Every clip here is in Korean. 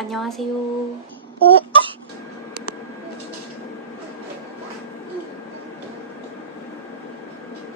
안녕하세요.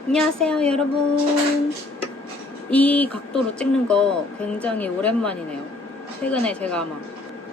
안녕하세요, 여러분. 이 각도로 찍는 거 굉장히 오랜만이네요. 최근에 제가 막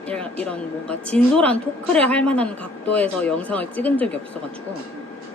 이런 뭔가 진솔한 토크를 할 만한 각도에서 영상을 찍은 적이 없어가지고.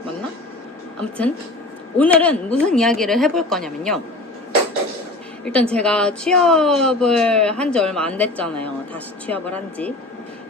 맞나? 아무튼 오늘은 무슨 이야기를 해볼 거냐면요. 일단 제가 취업을 한 지 얼마 안 됐잖아요. 다시 취업을 한 지.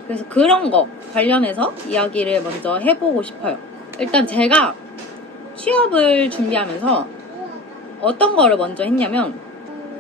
그래서 그런 거 관련해서 이야기를 먼저 해보고 싶어요. 일단 제가 취업을 준비하면서 어떤 거를 먼저 했냐면,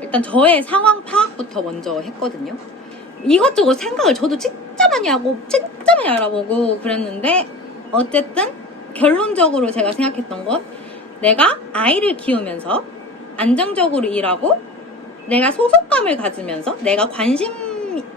일단 저의 상황 파악부터 먼저 했거든요. 이것저것 생각을 저도 진짜 많이 하고 진짜 많이 알아보고 그랬는데, 어쨌든 결론적으로 제가 생각했던 건, 내가 아이를 키우면서 안정적으로 일하고 내가 소속감을 가지면서 내가 관심이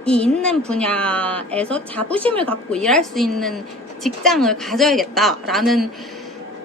있는 분야에서 자부심을 갖고 일할 수 있는 직장을 가져야겠다라는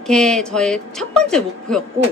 게 저의 첫 번째 목표였고,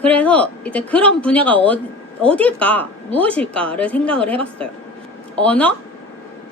그래서 이제 그런 분야가 어딜까, 무엇일까를 생각을 해봤어요. 언어,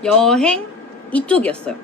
여행 이쪽이었어요.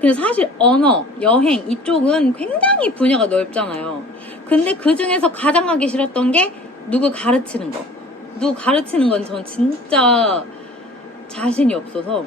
근데 사실 언어, 여행 이쪽은 굉장히 분야가 넓잖아요. 근데 그 중에서 가장 하기 싫었던 게 누구 가르치는 거. 누구 가르치는 건 전 진짜 자신이 없어서.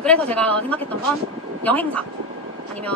그래서 제가 생각했던 건 여행사, 아니면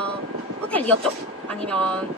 호텔리어 쪽, 아니면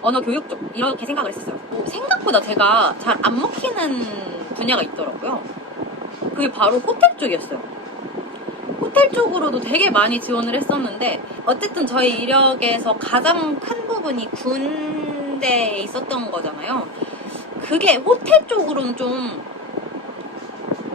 언어 교육 쪽, 이렇게 생각을 했었어요. 생각보다 제가 잘 안 먹히는 분야가 있더라고요. 그게 바로 호텔 쪽이었어요. 호텔 쪽으로도 되게 많이 지원을 했었는데, 어쨌든 저희 이력에서 가장 큰 부분이 군대에 있었던 거잖아요. 그게 호텔 쪽으로는 좀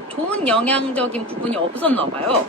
좋은 영향적인 부분이 없었나 봐요.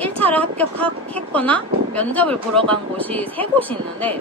1차를 합격했거나 면접을 보러 간 곳이 3곳이 있는데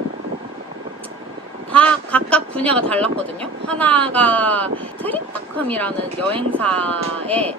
다 각각 분야가 달랐거든요. 하나가 트립닷컴이라는 여행사의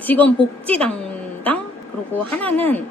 직원 복지 담당, 그리고 하나는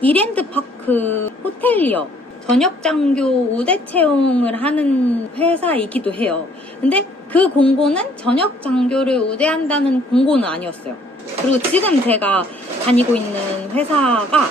이랜드파크 호텔리어 저녁 장교 우대 채용을 하는 회사이기도 해요. 근데 그 공고는 저녁 장교를 우대한다는 공고는 아니었어요. 그리고 지금 제가 다니고 있는 회사가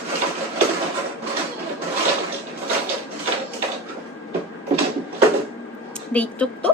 근데 이쪽도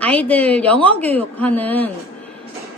아이들 영어 교육하는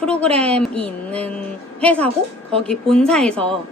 프로그램이 있는 회사고, 거기 본사에서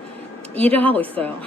일을 하고 있어요.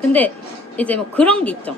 근데 이제 뭐 그런 게 있죠.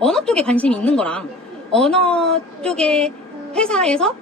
언어 쪽에 관심이 있는 거랑 언어 쪽에 회사에서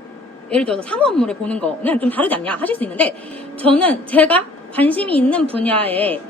예를 들어서 사무 업무를 보는 거는 좀 다르지 않냐 하실 수 있는데, 저는 제가 관심이 있는 분야에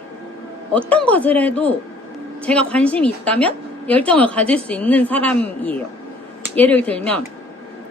어떤 것을 해도 제가 관심이 있다면 열정을 가질 수 있는 사람이에요. 예를 들면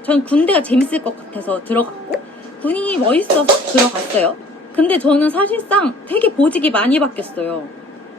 전 군대가 재밌을 것 같아서 들어갔고 군인이 멋있어서 들어갔어요. 근데 저는 사실상 되게 보직이 많이 바뀌었어요.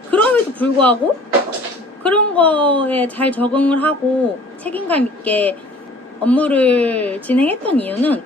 그럼에도 불구하고 그런 거에 잘 적응을 하고 책임감 있게 업무를 진행했던 이유는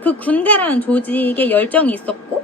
그 군대라는 조직에 열정이 있었고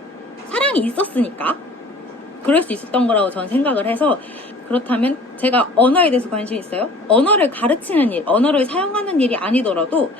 사랑이 있었으니까 그럴 수 있었던 거라고 저는 생각을 해서, 그렇다면 제가 언어에 대해서 관심이 있어요? 언어를 가르치는 일, 언어를 사용하는 일이 아니더라도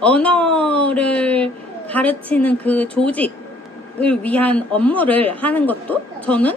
언어를 가르치는 그 조직을 위한 업무를 하는 것도 저는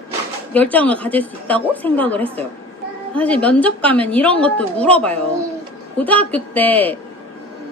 열정을 가질 수 있다고 생각을 했어요. 사실 면접 가면 이런 것도 물어봐요. 고등학교 때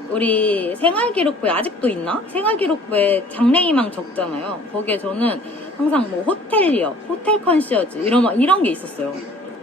우리 생활기록부에 아직도 있나? 생활기록부에 장래희망 적잖아요. 거기에 저는 항상 뭐 호텔리어, 호텔 컨시어지 이런 게 있었어요.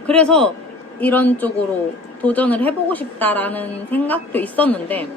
그래서 이런 쪽으로 도전을 해보고 싶다라는 생각도 있었는데,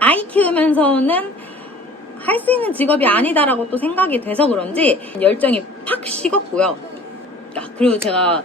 아이 키우면서는 할 수 있는 직업이 아니다라고 또 생각이 돼서 그런지 열정이 팍 식었고요. 그리고 제가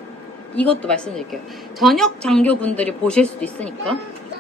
이것도 말씀드릴게요. 전역 장교분들이 보실 수도 있으니까,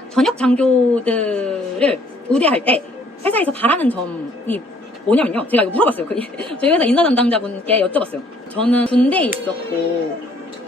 전역 장교들을 우대할 때 회사에서 바라는 점이 뭐냐면요. 제가 이거 물어봤어요. 저희 회사 인사 담당자분께 여쭤봤어요. 저는 군대에 있었고,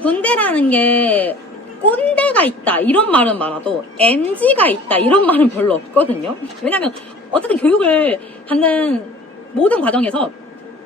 군대라는 게 꼰대가 있다 이런 말은 많아도 MG가 있다 이런 말은 별로 없거든요. 왜냐면 어쨌든 교육을 받는 모든 과정에서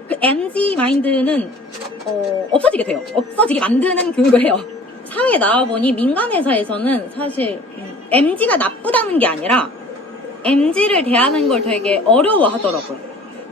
그 MG 마인드는 없어지게 돼요. 없어지게 만드는 교육을 해요. 사회에 나와보니 민간 회사에서는 사실 MG가 나쁘다는 게 아니라 MG를 대하는 걸 되게 어려워하더라고요.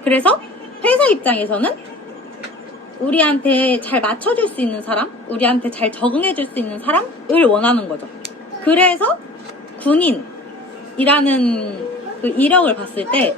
그래서 회사 입장에서는 우리한테 잘 맞춰줄 수 있는 사람, 우리한테 잘 적응해줄 수 있는 사람을 원하는 거죠. 그래서 군인이라는 그 이력을 봤을 때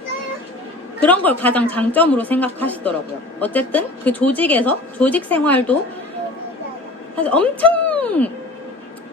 그런 걸 가장 장점으로 생각하시더라고요. 어쨌든 그 조직에서 조직 생활도 사실 엄청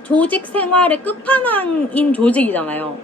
조직 생활의 끝판왕인 조직이잖아요.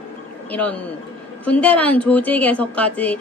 이런 군대라는 조직에서까지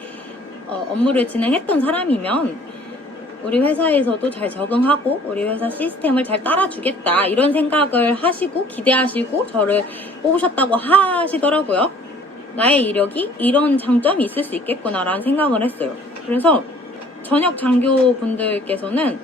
업무를 진행했던 사람이면 우리 회사에서도 잘 적응하고 우리 회사 시스템을 잘 따라주겠다 이런 생각을 하시고 기대하시고 저를 뽑으셨다고 하시더라고요. 나의 이력이 이런 장점이 있을 수 있겠구나라는 생각을 했어요. 그래서 전역 장교분들께서는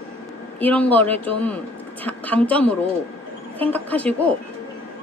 이런 거를 좀 강점으로 생각하시고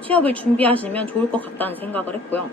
취업을 준비하시면 좋을 것 같다는 생각을 했고요.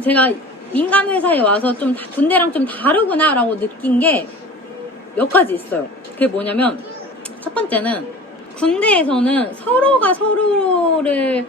제가 민간 회사에 와서 좀 군대랑 좀 다르구나 라고 느낀 게 몇 가지 있어요. 그게 뭐냐면 첫 번째는 군대에서는 서로가 서로를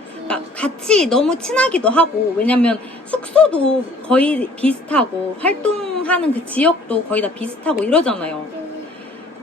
같이 너무 친하기도 하고, 왜냐면 숙소도 거의 비슷하고 활동하는 그 지역도 거의 다 비슷하고 이러잖아요.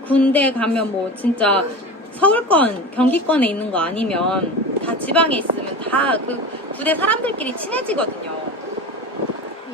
군대 가면 뭐 진짜 서울권, 경기권에 있는 거 아니면 다 지방에 있으면 다 그 부대 사람들끼리 친해지거든요.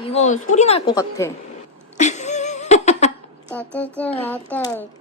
이거 소리 날 것 같아.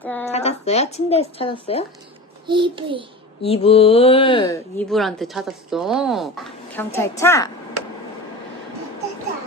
찾았어요? 침대에서 찾았어요? 이불한테 찾았어. 경찰차.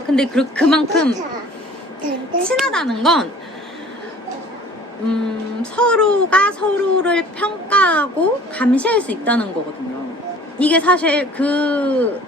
근데 그만큼 친하다는 건 서로가 서로를 평가하고 감시할 수 있다는 거거든요. 이게 사실 그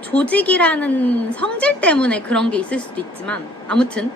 조직이라는 성질 때문에 그런 게 있을 수도 있지만, 아무튼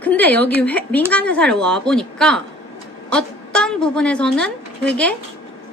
근데 여기 민간 회사를 와보니까 어떤 부분에서는 되게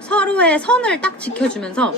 서로의 선을 딱 지켜주면서,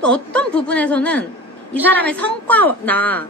또 어떤 부분에서는 이 사람의 성과나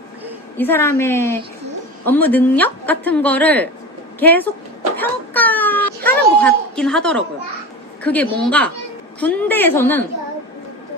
이 사람의 업무 능력 같은 거를 계속 평가하는 것 같긴 하더라고요. 그게 뭔가 군대에서는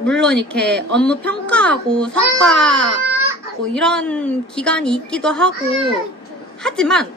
물론 이렇게 업무 평가하고 성과 뭐 이런 기간이 있기도 하고 하지만,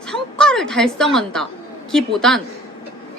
성과를 달성한다 기보단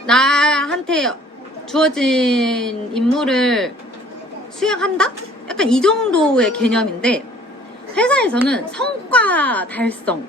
나한테 주어진 임무를 수행한다? 약간 이 정도의 개념인데, 회사에서는 성과 달성,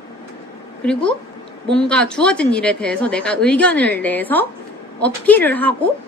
그리고 뭔가 주어진 일에 대해서 내가 의견을 내서 어필을 하고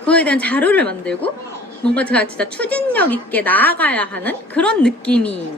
그거에 대한 자료를 만들고 뭔가 제가 진짜 추진력 있게 나아가야 하는 그런 느낌이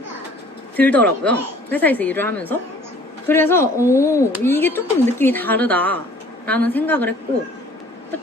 들더라고요, 회사에서 일을 하면서. 그래서 이게 조금 느낌이 다르다 라는 생각을 했고,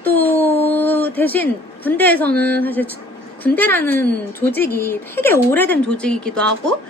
또 대신 군대에서는 사실 군대라는 조직이 되게 오래된 조직이기도 하고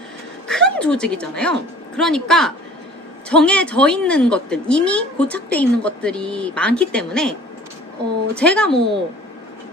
큰 조직이잖아요. 그러니까 정해져 있는 것들, 이미 고착돼 있는 것들이 많기 때문에 제가 뭐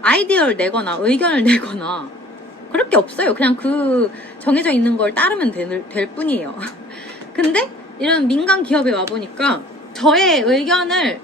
아이디어를 내거나 의견을 내거나 그럴 게 없어요. 그냥 그 정해져 있는 걸 따르면 될 뿐이에요. 근데 이런 민간 기업에 와보니까 저의 의견을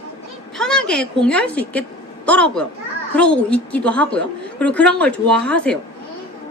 편하게 공유할 수 있겠더라고요. 그러고 있기도 하고요. 그리고 그런 걸 좋아하세요.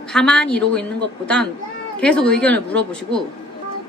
가만히 이러고 있는 것보단 계속 의견을 물어보시고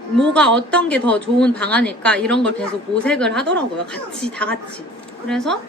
뭐가 어떤 게 더 좋은 방안일까 이런 걸 계속 모색을 하더라고요. 다 같이. 그래서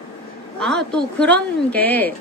또 그런 게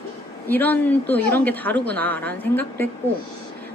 이런 게 다르구나 라는 생각도 했고,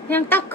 그냥 딱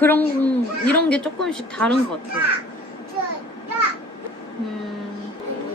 이런 게 조금씩 다른 것 같아요.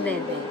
네네.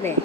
네.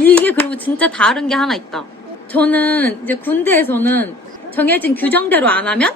이게 그리고 진짜 다른 게 하나 있다. 저는 이제 군대에서는 정해진 규정대로 안 하면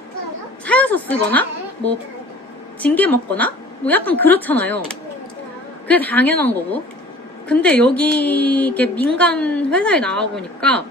사여서 쓰거나 뭐 징계 먹거나 뭐 약간 그렇잖아요. 그게 당연한 거고. 근데 여기 이렇게 민간 회사에 나와보니까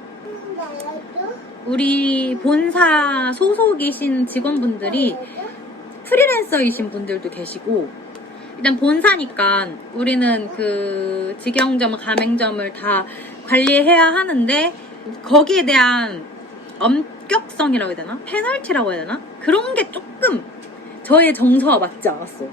우리 본사 소속이신 직원분들이 프리랜서이신 분들도 계시고, 일단 본사니까 우리는 그 직영점, 가맹점을 다 관리해야 하는데 거기에 대한 엄격성이라고 해야 되나? 페널티라고 해야 되나? 그런 게 조금 저의 정서와 맞지 않았어.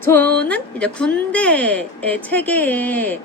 저는 이제 군대의 체계에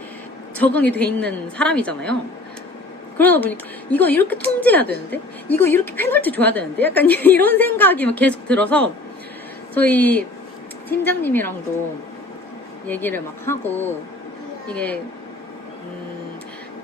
적응이 돼 있는 사람이잖아요. 그러다 보니까 이거 이렇게 통제해야 되는데? 이거 이렇게 페널티 줘야 되는데? 약간 이런 생각이 막 계속 들어서 저희 팀장님이랑도 얘기를 막 하고 이게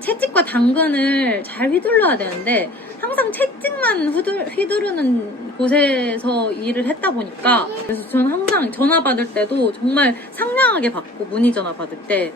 채찍과 당근을 잘 휘둘러야 되는데 항상 채찍만 휘두르는 곳에서 일을 했다 보니까 그래서 저는 항상 전화 받을 때도 정말 상냥하게 받고 문의 전화 받을 때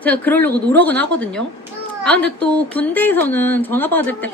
제가 그러려고 노력은 하거든요. 아 근데 또 군대에서는 전화 받을 때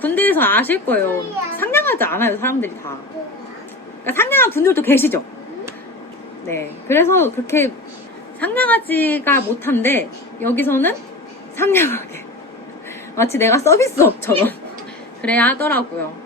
군대에서 아실 거예요. 상냥하지 않아요 사람들이 다. 그러니까 상냥한 분들도 계시죠. 네 그래서 그렇게 상냥하지가 못한데 여기서는 상냥하게 마치 내가 서비스업처럼 그래야 하더라고요.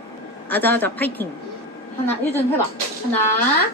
아자아자 파이팅. 하나 유준 해봐. 하나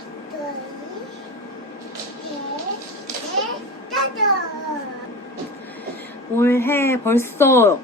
올해 벌써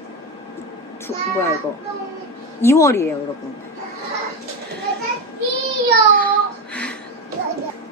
뭐야 이거 2월이에요 여러분.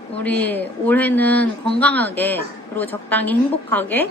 우리 올해는 건강하게 그리고 적당히 행복하게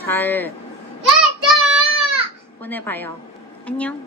잘 보내봐요. 안녕.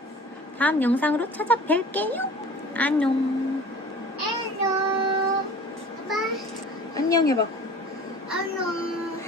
다음 영상으로 찾아뵐게요. 안녕. 안녕 해봐. 안녕.